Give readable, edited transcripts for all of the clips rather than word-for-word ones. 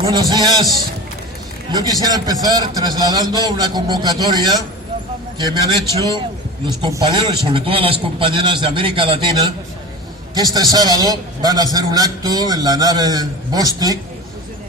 Buenos días. Yo quisiera empezar trasladando una convocatoria que me han hecho los compañeros y sobre todo las compañeras de América Latina, que este sábado van a hacer un acto en la nave Bostik,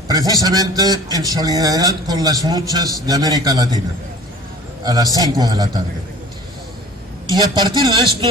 precisamente en solidaridad con las luchas de América Latina, a las 5 de la tarde. Y a partir de esto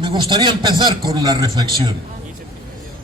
me gustaría empezar con una reflexión.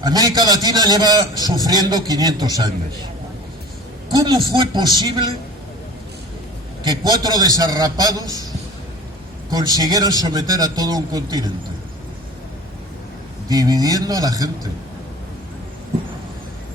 América Latina lleva sufriendo 500 años. ¿Cómo fue posible que 4 desarrapados consiguieron someter a todo un continente? Dividiendo a la gente.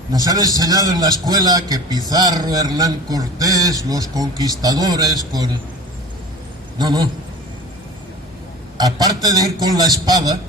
Nos han enseñado en la escuela que Pizarro, Hernán Cortés, los conquistadores con... No. Aparte de ir con la espada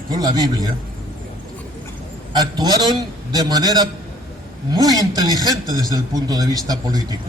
y con la Biblia, actuaron de manera muy inteligente desde el punto de vista político.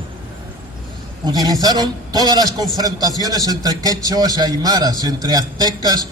Utilizaron todas las confrontaciones entre quechuas y aymaras, entre aztecas,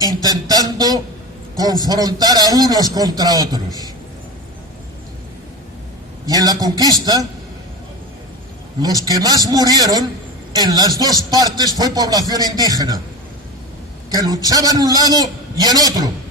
intentando confrontar a unos contra otros. Y en la conquista, los que más murieron en las dos partes fue población indígena, que luchaba en un lado y en otro.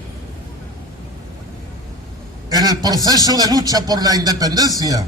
En el proceso de lucha por la independencia,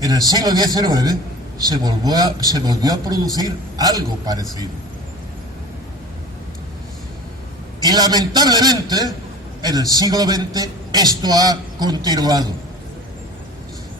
en el siglo XIX, se volvió a producir algo parecido. Y lamentablemente, en el siglo XX, esto ha continuado.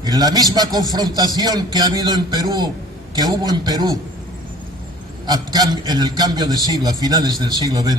En la misma confrontación que ha habido en Perú, que hubo en Perú, en el cambio de siglo, a finales del siglo XX,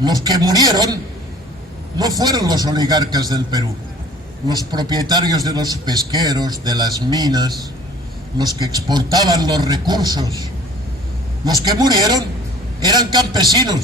los que murieron no fueron los oligarcas del Perú, los propietarios de los pesqueros, de las minas, los que exportaban los recursos. Los que murieron eran campesinos,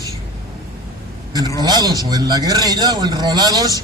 enrolados o en la guerrilla o enrolados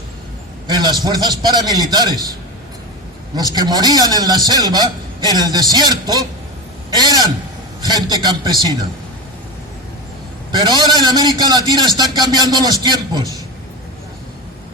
en las fuerzas paramilitares. Los que morían en la selva, en el desierto, eran gente campesina. Pero ahora en América Latina están cambiando los tiempos.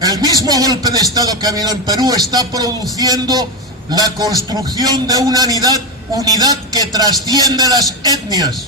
El mismo golpe de Estado que ha habido en Perú está produciendo la construcción de una unidad que trasciende las etnias,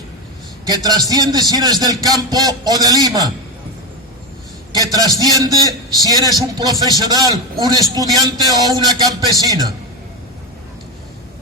que trasciende si eres del campo o de Lima, que trasciende si eres un profesional, un estudiante o una campesina.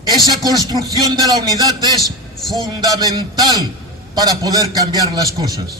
Esa construcción de la unidad es fundamental para poder cambiar las cosas.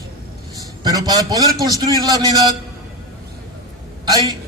Pero para poder construir la unidad hay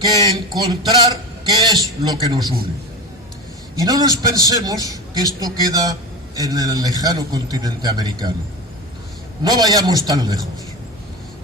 que encontrar qué es lo que nos une. Y no nos pensemos que esto queda en el lejano continente americano. No vayamos tan lejos.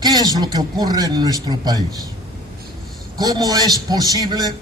¿Qué es lo que ocurre en nuestro país? ¿Cómo es posible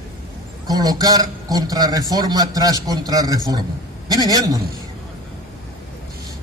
colocar contrarreforma tras contrarreforma? Dividiéndonos.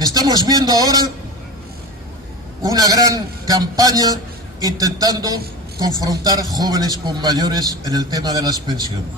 Estamos viendo ahora una gran campaña intentando confrontar jóvenes con mayores en el tema de las pensiones.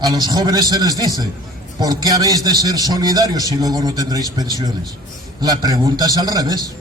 A los jóvenes se les dice: ¿por qué habéis de ser solidarios si luego no tendréis pensiones? La pregunta es al revés.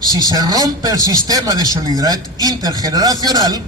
Si se rompe el sistema de solidaridad intergeneracional,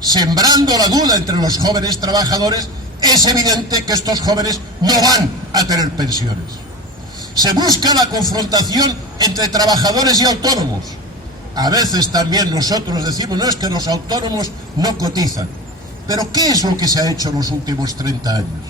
sembrando la duda entre los jóvenes trabajadores, es evidente que estos jóvenes no van a tener pensiones. Se busca la confrontación entre trabajadores y autónomos. A veces también nosotros decimos: no, es que los autónomos no cotizan. Pero ¿qué es lo que se ha hecho en los últimos 30 años?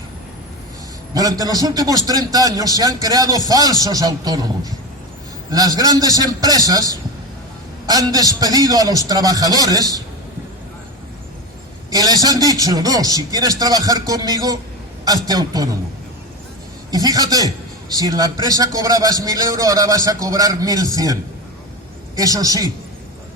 Durante los últimos 30 años se han creado falsos autónomos. Las grandes empresas han despedido a los trabajadores y les han dicho: no, si quieres trabajar conmigo, hazte autónomo. Y fíjate, si en la empresa cobrabas 1.000 euros, ahora vas a cobrar 1.100. Eso sí,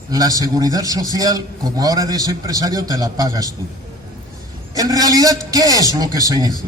la seguridad social, como ahora eres empresario, te la pagas tú. En realidad, ¿qué es lo que se hizo?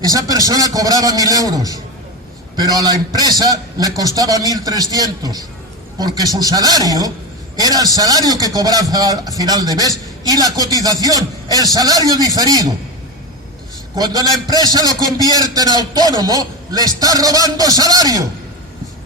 Esa persona cobraba 1.000 euros, pero a la empresa le costaba 1.300, porque su salario era el salario que cobraba a final de mes y la cotización, el salario diferido. Cuando la empresa lo convierte en autónomo, le está robando salario,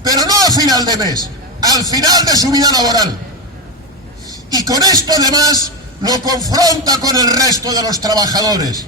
pero no a final de mes, al final de su vida laboral. Y con esto además lo confronta con el resto de los trabajadores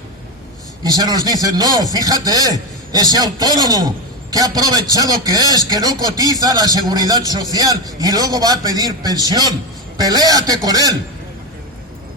y se nos dice, no, fíjate, ese autónomo, qué aprovechado que es, que no cotiza a la seguridad social y luego va a pedir pensión, peléate con él.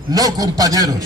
No, compañeros,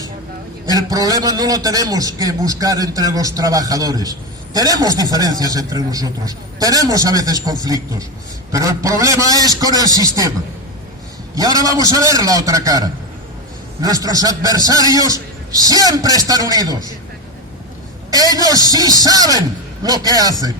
el problema no lo tenemos que buscar entre los trabajadores. Tenemos diferencias entre nosotros, tenemos a veces conflictos, pero el problema es con el sistema. Y ahora vamos a ver la otra cara. Nuestros adversarios siempre están unidos. Ellos sí saben lo que hacen.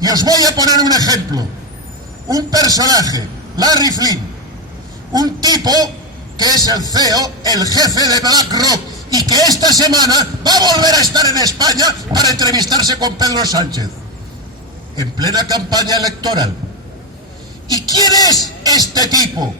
Y os voy a poner un ejemplo. Un personaje, Larry Flynn, un tipo que es el CEO, el jefe de BlackRock, y que esta semana va a volver a estar en España para entrevistarse con Pedro Sánchez, en plena campaña electoral. ¿Y quién es este tipo?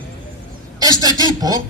Este tipo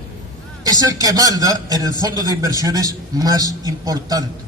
es el que manda en el fondo de inversiones más importante.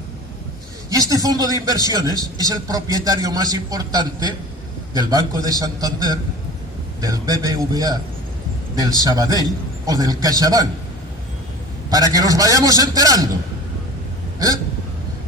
Y este fondo de inversiones es el propietario más importante del Banco de Santander, del BBVA, del Sabadell o del CaixaBank. Para que nos vayamos enterando.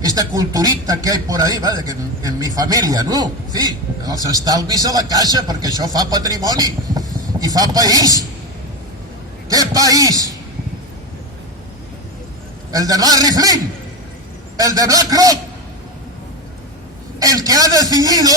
Esta culturita que hay por ahí, ¿vale? Que en mi família, no? Sí, els estalvis a la caixa, perquè això fa patrimoni i fa país. ¿Qué país? El de Larry Flynn, el de BlackRock, el que ha decidido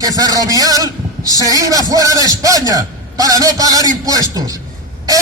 que Ferrovial se iba fuera de España para no pagar impuestos.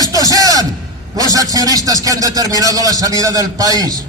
Estos eran los accionistas que han determinado la salida del país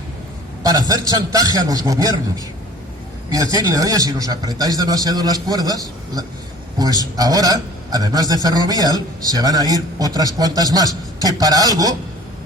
para hacer chantaje a los gobiernos y decirle, oye, si nos apretáis demasiado las cuerdas, pues ahora, además de Ferrovial, se van a ir otras cuantas más, que para algo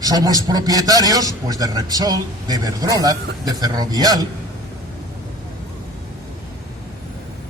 somos propietarios pues de Repsol, de Iberdrola, de Ferrovial.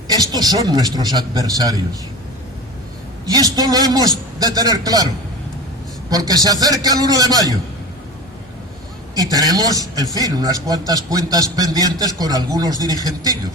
Estos son nuestros adversarios. Y esto lo hemos de tener claro, porque se acerca el 1 de mayo y tenemos, en fin, unas cuantas cuentas pendientes con algunos dirigentillos.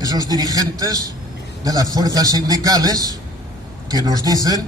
Esos dirigentes de las fuerzas sindicales que nos dicen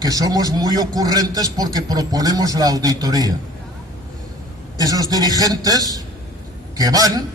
que somos muy ocurrentes porque proponemos la auditoría. Esos dirigentes que van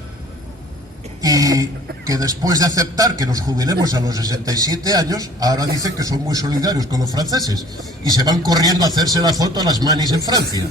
y que después de aceptar que nos jubilemos a los 67 años, ahora dicen que son muy solidarios con los franceses y se van corriendo a hacerse la foto a las manis en Francia.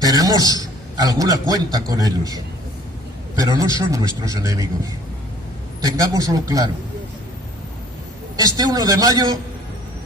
Tenemos alguna cuenta con ellos, pero no son nuestros enemigos. Tengámoslo claro. Este 1 de mayo,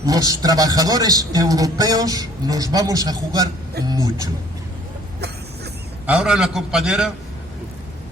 los trabajadores europeos nos vamos a jugar mucho. Ahora una compañera,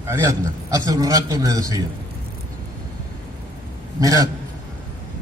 Ariadna, hace un rato me decía, mirad,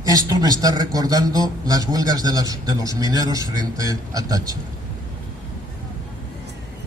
esto me está recordando las huelgas de los mineros frente a Thatcher.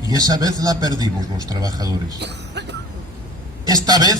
Y esa vez la perdimos los trabajadores. Esta vez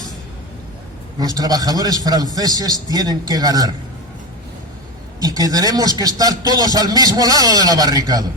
los trabajadores franceses tienen que ganar. Y que tenemos que estar todos al mismo lado de la barricada,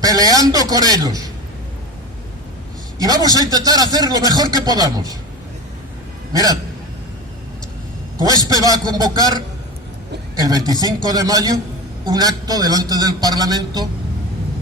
peleando con ellos. Y vamos a intentar hacer lo mejor que podamos. Mirad, COESPE va a convocar el 25 de mayo un acto delante del Parlamento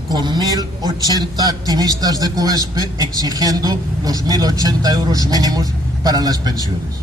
con 1.080 activistas de COESPE exigiendo los 1.080 euros mínimos para las pensiones.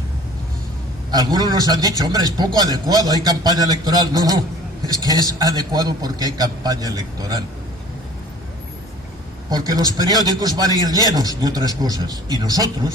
Algunos nos han dicho, hombre, es poco adecuado, hay campaña electoral. No, no, es que es adecuado porque hay campaña electoral. Porque los periódicos van a ir llenos de otras cosas. Y nosotros,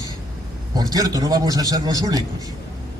por cierto, no vamos a ser los únicos.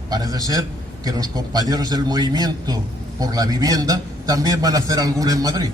Parece ser que los compañeros del movimiento por la vivienda también van a hacer alguna en Madrid.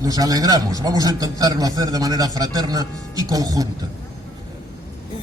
Nos alegramos, vamos a intentarlo hacer de manera fraterna y conjunta.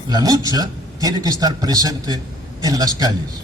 La lucha tiene que estar presente en las calles.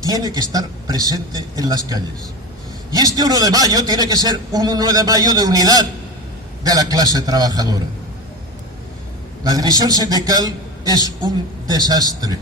Tiene que estar presente en las calles. Y este 1 de mayo tiene que ser un 1 de mayo de unidad de la clase trabajadora. La división sindical es un desastre.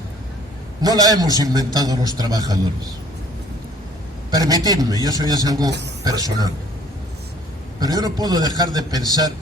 No la hemos inventado los trabajadores. Permitidme, y eso ya es algo personal, pero yo no puedo dejar de pensar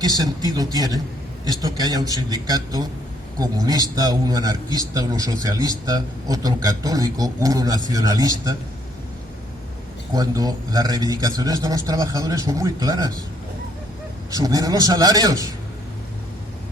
qué sentido tiene esto que haya un sindicato comunista, uno anarquista, uno socialista, otro católico, uno nacionalista, cuando las reivindicaciones de los trabajadores son muy claras. Subir los salarios,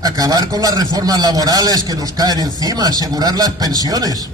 acabar con las reformas laborales que nos caen encima, asegurar las pensiones.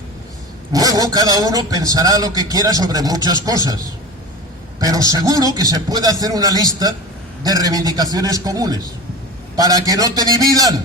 Luego cada uno pensará lo que quiera sobre muchas cosas, pero seguro que se puede hacer una lista de reivindicaciones comunes para que no te dividan,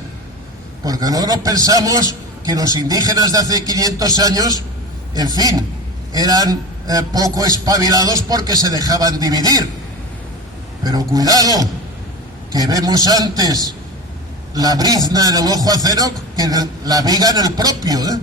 porque nosotros pensamos que los indígenas de hace 500 años, en fin, eran poco espabilados porque se dejaban dividir. Pero cuidado, que vemos antes la brizna en el ojo acero que la viga en el propio, ¿eh?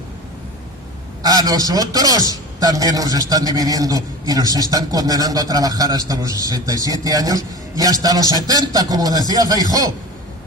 A nosotros también nos están dividiendo y nos están condenando a trabajar hasta los 67 años y hasta los 70, como decía Feijóo,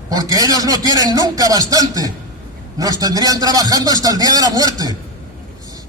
porque ellos no tienen nunca bastante. Nos tendrían trabajando hasta el día de la muerte.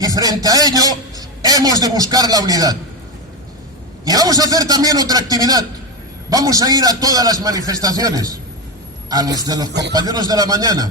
Y frente a ello hemos de buscar la unidad. Y vamos a hacer también otra actividad. Vamos a ir a todas las manifestaciones, a los de los compañeros de la mañana,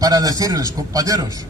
para decirles: compañeros,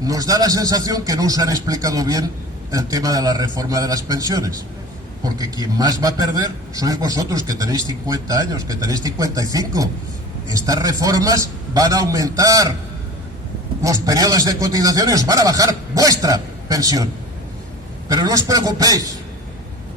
nos da la sensación que no os han explicado bien el tema de la reforma de las pensiones, porque quien más va a perder sois vosotros, que tenéis 50 años, que tenéis 55. Estas reformas van a aumentar los periodos de cotización y os van a bajar vuestra pensión. Pero no os preocupéis,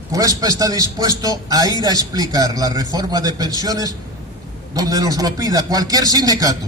COESPE está dispuesto a ir a explicar la reforma de pensiones donde nos lo pida cualquier sindicato,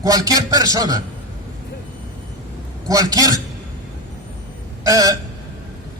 cualquier persona, cualquier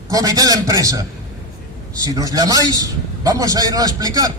comité de empresa. Si nos llamáis, vamos a ir a explicar.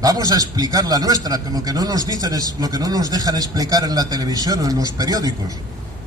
Vamos a explicar la nuestra, que lo que no nos dicen es lo que no nos dejan explicar en la televisión o en los periódicos,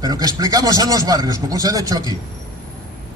pero que explicamos en los barrios, como os he dicho aquí.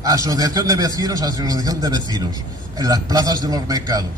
Asociación de vecinos, asociación de vecinos, en las plazas de los mercados.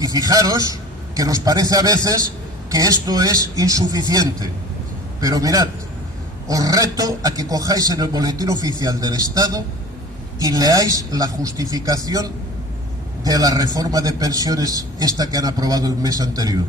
Y fijaros que nos parece a veces que esto es insuficiente, pero mirad, os reto a que cojáis en el boletín oficial del Estado y leáis la justificación de la reforma de pensiones esta que han aprobado el mes anterior.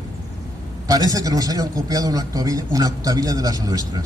Parece que nos hayan copiado una octavilla de las nuestras.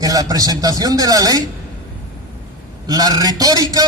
En la presentación de la ley, la retórica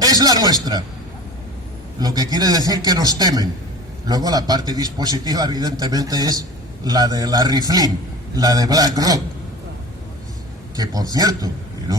es la nuestra, lo que quiere decir que nos temen. Luego la parte dispositiva evidentemente es la de Larry Flynn, la de BlackRock, que por cierto,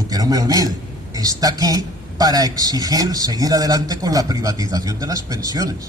que no me olvide, está aquí para exigir seguir adelante con la privatización de las pensiones.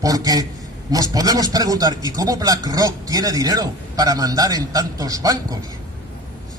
Porque nos podemos preguntar: ¿y cómo BlackRock tiene dinero para mandar en tantos bancos?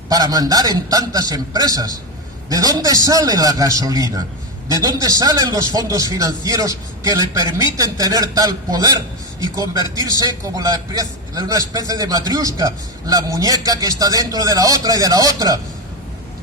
Para mandar en tantas empresas. ¿De dónde sale la gasolina? ¿De dónde salen los fondos financieros que le permiten tener tal poder y convertirse como en una especie de matriusca, la muñeca que está dentro de la otra y de la otra?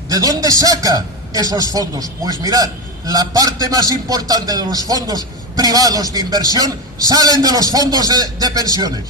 ¿De dónde saca esos fondos? Pues mirad, la parte más importante de los fondos privados de inversión salen de los fondos de pensiones,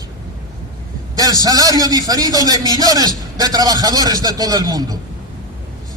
del salario diferido de millones de trabajadores de todo el mundo.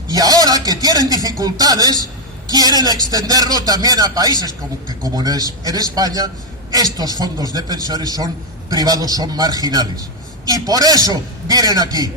Y ahora que tienen dificultades, quieren extenderlo también a países como en España. Estos fondos de pensiones son privados, son marginales, y por eso vienen aquí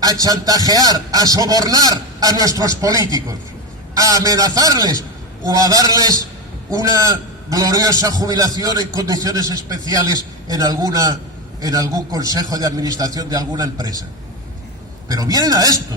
a chantajear, a sobornar a nuestros políticos, a amenazarles o a darles una gloriosa jubilación en condiciones especiales en algún consejo de administración de alguna empresa. Pero vienen a esto,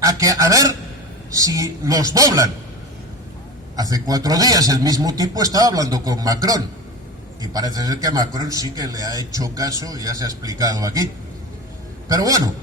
a ver si nos doblan. Hace 4 días el mismo tipo estaba hablando con Macron, y parece ser que Macron sí que le ha hecho caso y ya se ha explicado aquí. Pero bueno,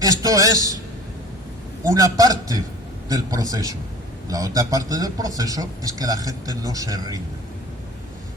esto es una parte del proceso. La otra parte del proceso es que la gente no se rinde.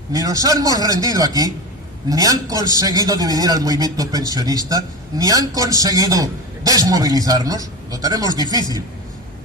Ni nos hemos rendido aquí, ni han conseguido dividir al movimiento pensionista, ni han conseguido desmovilizarnos. Lo tenemos difícil.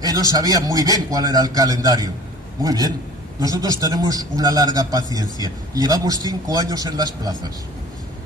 Ellos sabían muy bien cuál era el calendario. Muy bien. Nosotros tenemos una larga paciencia. Llevamos 5 años en las plazas.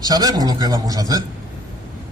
Sabemos lo que vamos a hacer.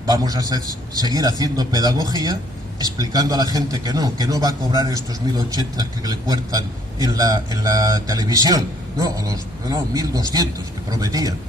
Vamos a seguir haciendo pedagogía, explicando a la gente que no va a cobrar estos 1.080 que le cuentan en la televisión, no 1.200 que prometían.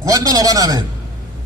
¿Cuándo lo van a ver?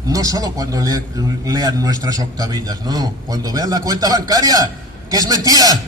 No solo cuando lean nuestras octavillas, no, cuando vean la cuenta bancaria, que es mentira.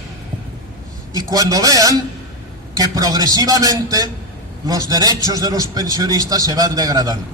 Y cuando vean que progresivamente los derechos de los pensionistas se van degradando.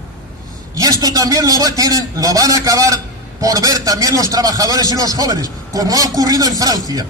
Y esto también lo van a acabar por ver también los trabajadores y los jóvenes, como ha ocurrido en Francia.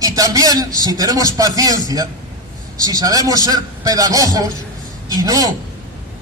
Y también, si tenemos paciencia, si sabemos ser pedagogos y no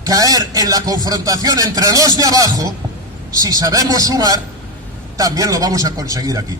caer en la confrontación entre los de abajo, si sabemos sumar, también lo vamos a conseguir aquí.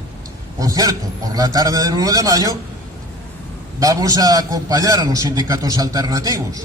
Por cierto, por la tarde del 1 de mayo vamos a acompañar a los sindicatos alternativos.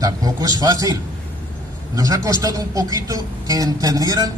Tampoco es fácil. Nos ha costado un poquito que entendieran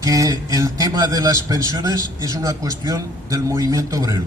que el tema de las pensiones es una cuestión del movimiento obrero.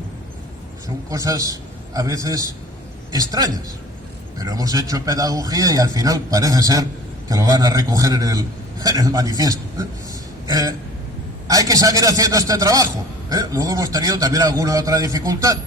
Son cosas a veces extrañas, pero hemos hecho pedagogía y al final parece ser que lo van a recoger en el manifiesto. Hay que seguir haciendo este trabajo. Luego hemos tenido también alguna otra dificultad,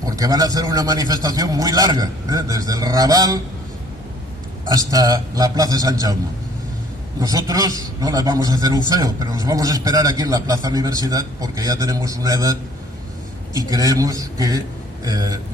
porque van a hacer una manifestación muy larga, desde el Raval hasta la Plaza de Sant Jaume. Nosotros no les vamos a hacer un feo, pero nos vamos a esperar aquí en la Plaza Universidad, porque ya tenemos una edad y creemos que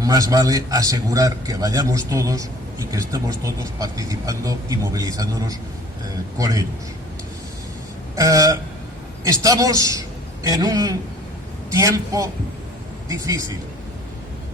más vale asegurar que vayamos todos y que estemos todos participando y movilizándonos con ellos. Estamos en un tiempo difícil.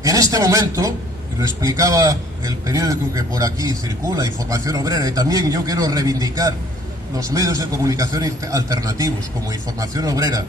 En este momento, y lo explicaba el periódico que por aquí circula, Información Obrera, y también yo quiero reivindicar los medios de comunicación alternativos, como Información Obrera,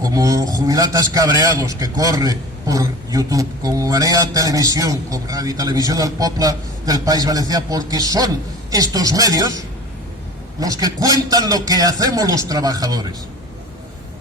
como Jubilatas Cabreados, que corre por YouTube, como Marea Televisión, con Radio y Televisión del Poble del País Valencià, porque son estos medios los que cuentan lo que hacemos los trabajadores.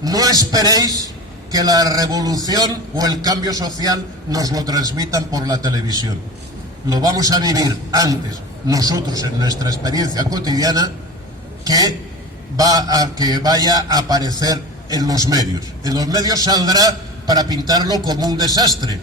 No esperéis que la revolución o el cambio social nos lo transmitan por la televisión. Lo vamos a vivir antes nosotros en nuestra experiencia cotidiana que vaya a aparecer en los medios. En los medios saldrá para pintarlo como un desastre.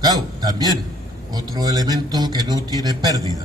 Claro, también otro elemento que no tiene pérdida.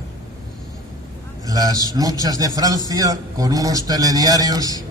Las luchas de Francia con unos telediarios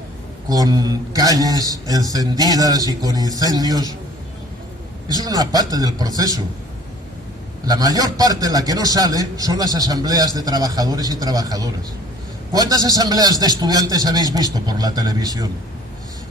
con calles encendidas y con incendios. Eso es una parte del proceso. La mayor parte, la que no sale, son las asambleas de trabajadores y trabajadoras. ¿Cuántas asambleas de estudiantes habéis visto por la televisión?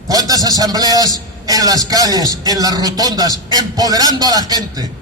¿Cuántas asambleas en las calles, en las rotondas, empoderando a la gente?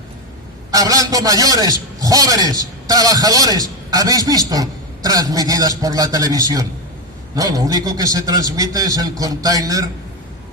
Hablando mayores, jóvenes, trabajadores, ¿habéis visto transmitidas por la televisión? No, lo único que se transmite es el container,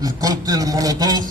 el cóctel Molotov,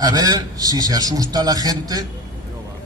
a ver si se asusta a la gente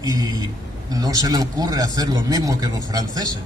y no se le ocurre hacer lo mismo que los franceses.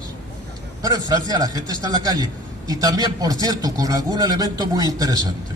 Pero en Francia la gente está en la calle. Y también, por cierto, con algún elemento muy interesante.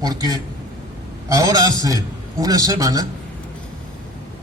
Porque ahora hace una semana,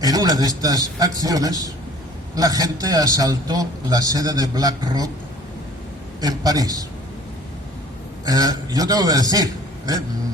en una de estas acciones, la gente asaltó la sede de BlackRock en París. Yo tengo que decir,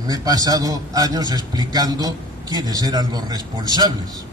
me he pasado años explicando quiénes eran los responsables.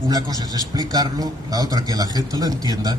Una cosa es explicarlo, la otra que la gente lo entienda,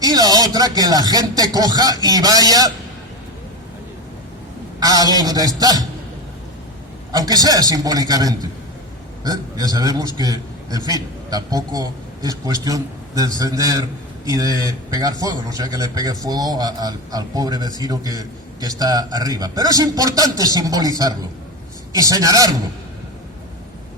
y la otra que la gente coja y vaya a donde está, aunque sea simbólicamente. Ya sabemos que, en fin, tampoco es cuestión de encender y de pegar fuego, no sea que le pegue fuego al pobre vecino que está arriba. Pero es importante simbolizarlo y señalarlo,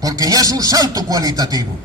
porque ya es un salto cualitativo,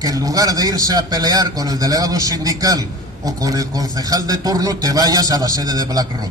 que en lugar de irse a pelear con el delegado sindical o con el concejal de turno, te vayas a la sede de BlackRock.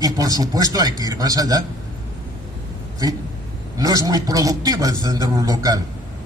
Y por supuesto hay que ir más allá. En fin, no es muy productivo encender un local.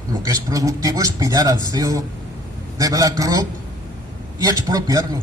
Lo que es productivo es pillar al CEO de BlackRock y expropiarlo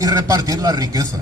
y repartir la riqueza.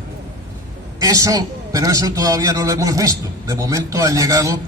Pero eso todavía no lo hemos visto. De momento ha llegado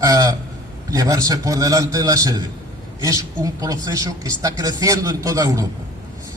a llevarse por delante la sede. Es un proceso que está creciendo en toda Europa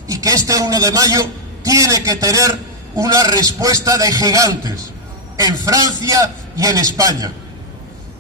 y que este 1 de mayo tiene que tener una respuesta de gigantes en Francia y en España,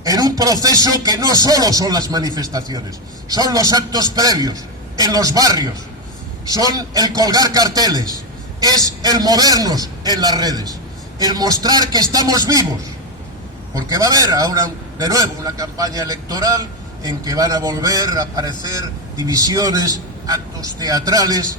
en un proceso que no solo son las manifestaciones, son los actos previos en los barrios, son el colgar carteles, es el movernos en las redes, el mostrar que estamos vivos Porque va a haber ahora de nuevo una campaña electoral en que van a volver a aparecer divisiones, actos teatrales,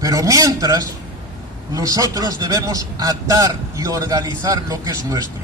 pero mientras nosotros debemos atar y organizar lo que es nuestro.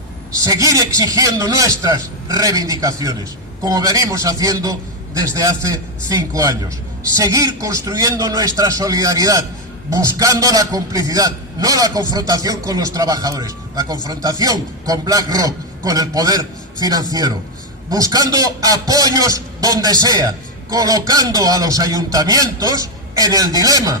Seguir exigiendo nuestras reivindicaciones, como venimos haciendo desde hace 5 años. Seguir construyendo nuestra solidaridad, buscando la complicidad, no la confrontación con los trabajadores, la confrontación con BlackRock, con el poder financiero, buscando apoyos donde sea, colocando a los ayuntamientos en el dilema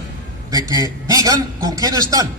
de que digan con quién están.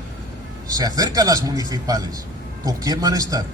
Se acercan las municipales, ¿con quién van a estar?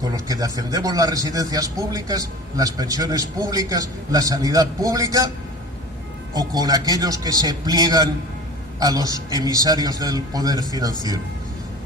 ¿Con los que defendemos las residencias públicas, las pensiones públicas, la sanidad pública, o con aquellos que se pliegan a los emisarios del poder financiero?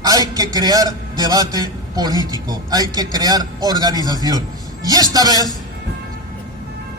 Hay que crear debate político, hay que crear organización. Y esta vez,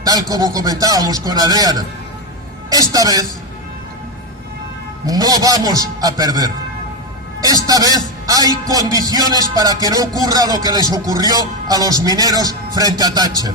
tal como comentábamos con Adriana, esta vez no vamos a perder. Esta vez hay condiciones para que no ocurra lo que les ocurrió a los mineros frente a Thatcher.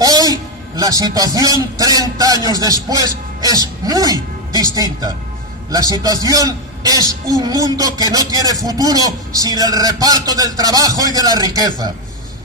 Hoy la situación 30 años después es muy distinta. La situación es un mundo que no tiene futuro sin el reparto del trabajo y de la riqueza.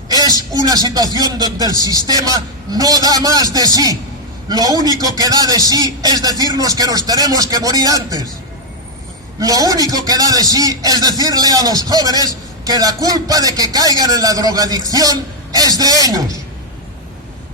Es una situación donde el sistema no da más de sí. Lo único que da de sí es decirnos que nos tenemos que morir antes. Lo único que da de sí es decirle a los jóvenes que la culpa de que caigan en la drogadicción es de ellos.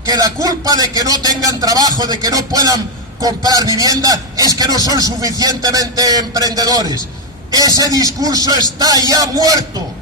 Que la culpa de que no tengan trabajo, de que no puedan comprar vivienda, es que no son suficientemente emprendedores. Ese discurso está ya muerto.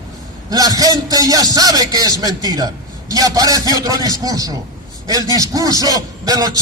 La gente ya sabe que es mentira. Y aparece otro discurso. El discurso de los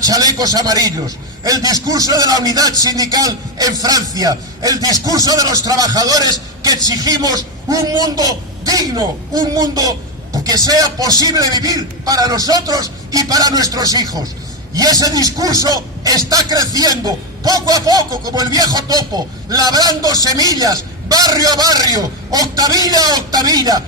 chalecos amarillos, el discurso de la unidad sindical en Francia, el discurso de los trabajadores que exigimos un mundo digno, un mundo que sea posible vivir para nosotros y para nuestros hijos. Y ese discurso está creciendo poco a poco, como el viejo topo, labrando semillas, barrio a barrio, octavilla a octavilla,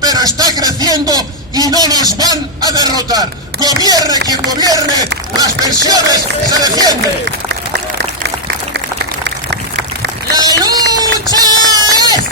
pero está creciendo y no nos van a derrotar. Gobierne quien gobierne, las pensiones se defienden. La lucha es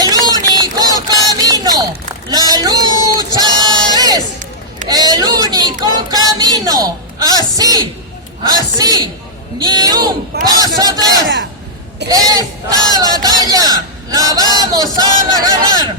el único camino. La lucha es el único camino. Así, ni un paso atrás. Esta batalla la vamos a ganar.